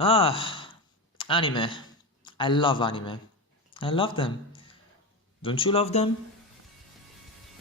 Ah, anime. I love anime. I love them. Don't you love them?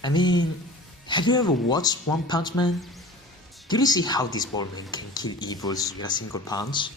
I mean, have you ever watched One Punch Man? Did you see how this board man can kill evils with a single punch?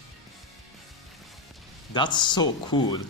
That's so cool.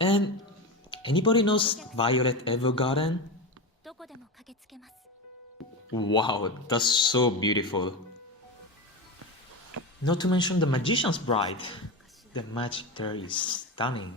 And anybody knows Violet Evergarden? Wow, that's so beautiful. Not to mention the Magician's Bride. The magic there is stunning.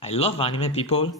I love anime people.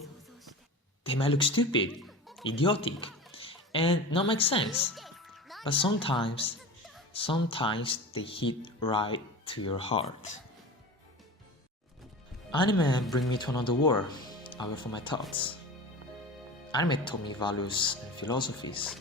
They might look stupid, idiotic, and not make sense. But sometimes they hit right to your heart. Anime bring me to another world, away from my thoughts. Anime taught me values and philosophies.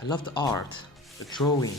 I love the art, the drawing.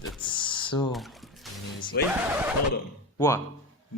That's so amazing. Wait, hold on. What?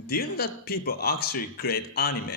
Do you know that people actually create anime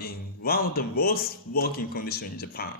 in one of the worst working conditions in Japan?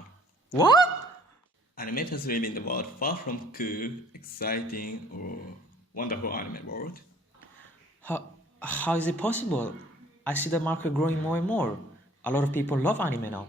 What? Animators live in the world far from cool, exciting, or wonderful anime world. How is it possible? I see the market growing more and more. A lot of people love anime now.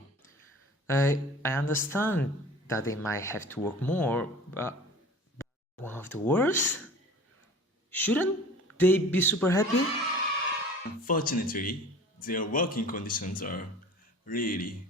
I understand that they might have to work more, but one of the worst? Shouldn't they be super happy? Unfortunately, their working conditions are really,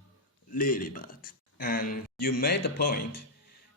really bad. And you made the point,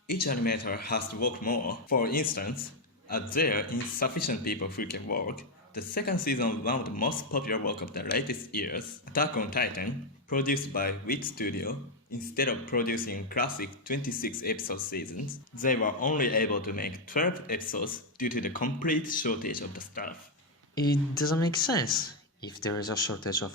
each animator has to work more. For instance, as there are insufficient people who can work, the second season of one of the most popular work of the latest years, Attack on Titan, produced by Wit Studio, instead of producing classic 26 episode seasons, they were only able to make 12 episodes due to the complete shortage of the staff. It doesn't make sense. If there is a shortage of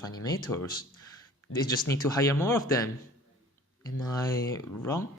animators, they just need to hire more of them. Am I wrong?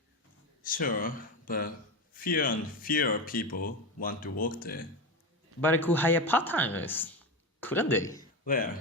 Sure, but fewer and fewer people want to work there. But I could hire part-timers, couldn't they? Well,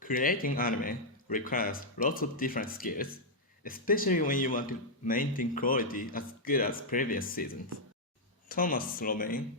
creating anime requires lots of different skills, especially when you want to maintain quality as good as previous seasons. Thomas Romain,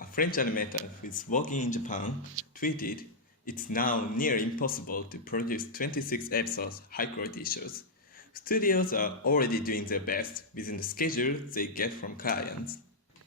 a French animator who is working in Japan, tweeted, "It's now near impossible to produce 26 episodes high-quality shows. Studios are already doing their best within the schedule they get from clients."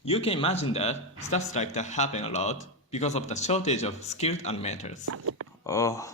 You can imagine that stuff like that happen a lot because of the shortage of skilled animators. Oh,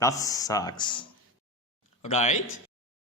that sucks. Right?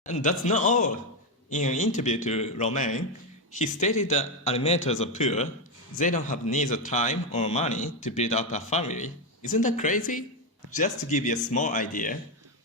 And that's not all. In an interview to Romain, he stated that animators are poor, they don't have neither time or money to build up a family. Isn't that crazy? Just to give you a small idea,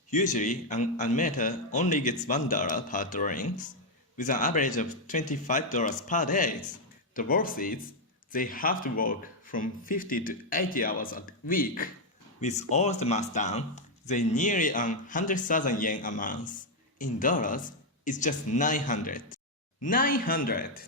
usually an animator only gets $1 per drawings, with an average of $25 per day. The worst is, they have to work from 50 to 80 hours a week. With all the math done, they nearly earn 100,000 yen a month. In dollars, it's just 900. 900!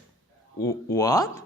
What?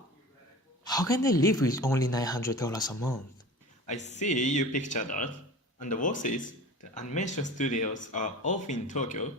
How can they live with only $900 a month? I see you picture that. And the worst is, the animation studios are off in Tokyo,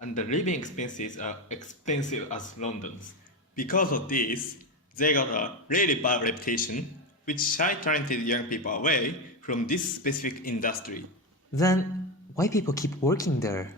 and the living expenses are expensive as London's. Because of this, they got a really bad reputation, which shy talented young people away from this specific industry. Then why people keep working there?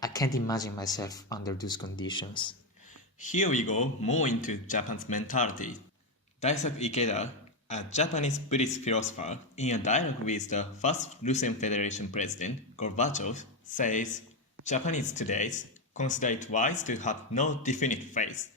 I can't imagine myself under those conditions. Here we go more into Japan's mentality. Daisaku Ikeda, a Japanese Buddhist philosopher, in a dialogue with the first Russian Federation President, Gorbachev, says, "Japanese today consider it wise to have no definite faith.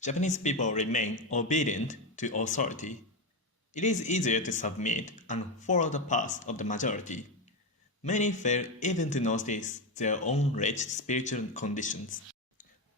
Japanese people remain obedient to authority. It is easier to submit and follow the path of the majority. Many fail even to notice their own wretched spiritual conditions.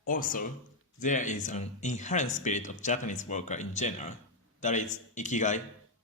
Also, there is an inherent spirit of Japanese worker in general, that is ikigai.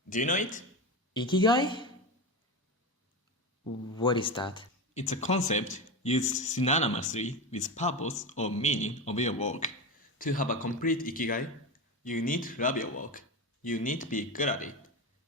Do you know it? Ikigai? What is that? It's a concept used synonymously with purpose or meaning of your work. To have a complete ikigai, you need to love your work. You need to be good at it.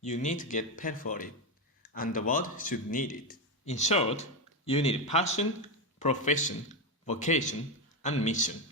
You need to get paid for it. And the world should need it. In short, you need passion, profession, vocation, and mission.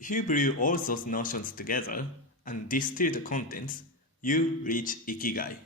If you bring all those notions together, and distill the contents, you reach Ikigai.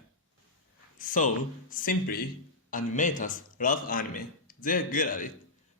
So, simply, animators love anime. They're good at it.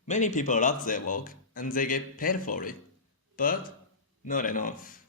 Many people love their work and they get paid for it. But not enough.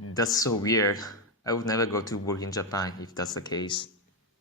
That's so weird. I would never go to work in Japan if that's the case.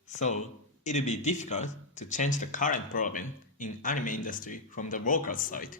So, it'll be difficult to change the current problem in anime industry from the workers' side.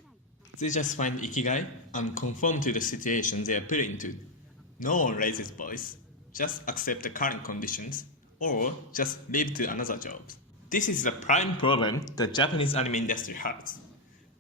They just find ikigai and conform to the situation they are put into. No one raises voice, just accept the current conditions, or just leave to another job. This is the prime problem the Japanese anime industry has.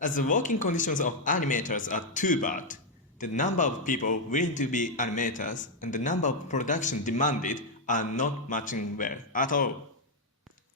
As the working conditions of animators are too bad, the number of people willing to be animators and the number of production demanded are not matching well at all.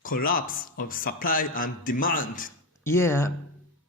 Collapse of supply and demand. Yeah,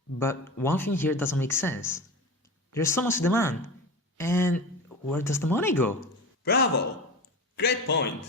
but one thing here doesn't make sense. There's so much demand, and where does the money go? Bravo! Great point!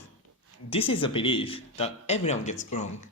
This is a belief that everyone gets wrong.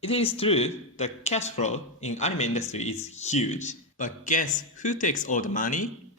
It is true that cash flow in anime industry is huge, but guess who takes all the money?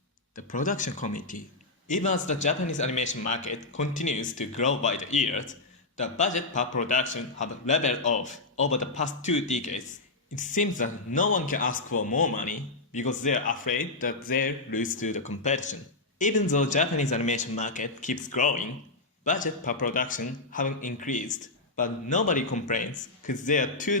The production committee. Even as the Japanese animation market continues to grow by the years, the budget per production have leveled off over the past 2 decades. It seems that no one can ask for more money because they are afraid that they'll lose to the competition. Even though Japanese animation market keeps growing, budget per production haven't increased. But nobody complains because they are too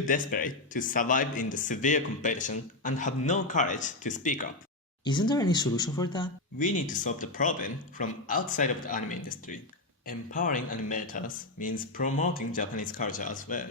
desperate to survive in the severe competition and have no courage to speak up. Isn't there any solution for that? We need to solve the problem from outside of the anime industry. Empowering animators means promoting Japanese culture as well.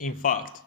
In fact,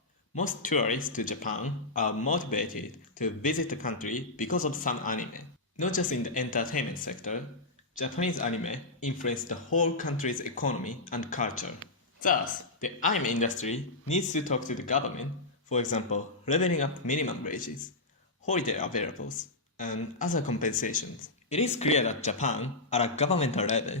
most tourists to Japan are motivated to visit the country because of some anime. Not just in the entertainment sector, Japanese anime influenced the whole country's economy and culture. Thus, the anime industry needs to talk to the government, for example, leveling up minimum wages, holiday availables, and other compensations. It is clear that Japan, at a governmental level,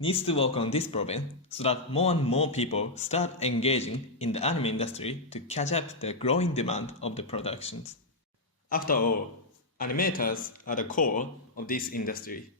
needs to work on this problem so that more and more people start engaging in the anime industry to catch up the growing demand of the productions. After all, animators are the core of this industry.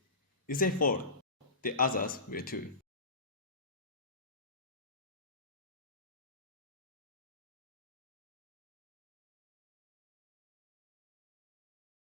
If they fall, the others will too.